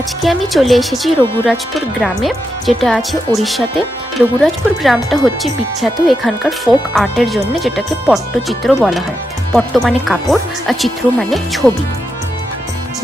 আজকে আমি চলে এসেছি রঘুরাজপুর গ্রামে, যেটা আছে ওড়িশাতে। রঘুরাজপুর গ্রামটা হচ্ছে বিখ্যাত এখানকার ফোক আর্টের জন্য, যেটাকে পট্টচিত্র বলা হয়। পট্ট মানে কাপড় আর চিত্র মানে ছবি।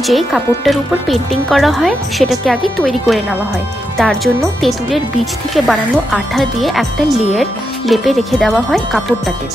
যেই কাপড়টার উপর পেন্টিং করা হয় সেটাকে আগে তৈরি করে নেওয়া হয়। তার জন্য তেঁতুলের বীজ থেকে বানানো আঠা দিয়ে একটা লেয়ার লেপে রেখে দেওয়া হয় কাপড়টাতে।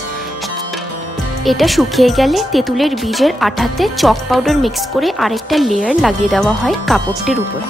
এটা শুকিয়ে গেলে তেঁতুলের বীজের আঠাতে চক পাউডার মিক্স করে আরেকটা লেয়ার লাগিয়ে দেওয়া হয় কাপড়টির উপর।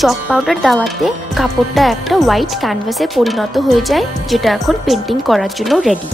চক পাউডার দেওয়াতে কাপড়টা একটা হোয়াইট ক্যানভাসে পরিণত হয়ে যায়, যেটা এখন পেন্টিং করার জন্য রেডি।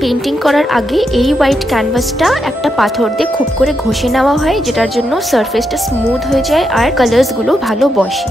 পেন্টিং করার আগে এই হোয়াইট ক্যানভাসটা একটা পাথর দিয়ে খুব করে ঘষে নেওয়া হয়, যেটার জন্য সারফেসটা স্মুথ হয়ে যায় আর কালার্সগুলো ভালো বসে।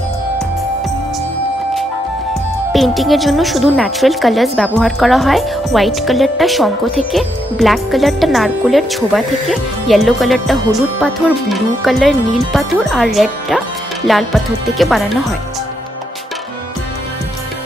পেন্টিংয়ের জন্য শুধু ন্যাচারাল কালার্স ব্যবহার করা হয়। হোয়াইট কালারটা শঙ্খ থেকে, ব্ল্যাক কালারটা নারকোলের ছোবা থেকে, ইয়েলো কালারটা হলুদ পাথর, ব্লু কালার নীল পাথর আর রেডটা লাল পাথর থেকে বানানো হয়।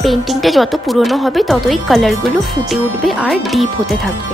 পেন্টিংটা যত পুরনো হবে ততই কালারগুলো ফুটে উঠবে আর ডিপ হতে থাকবে।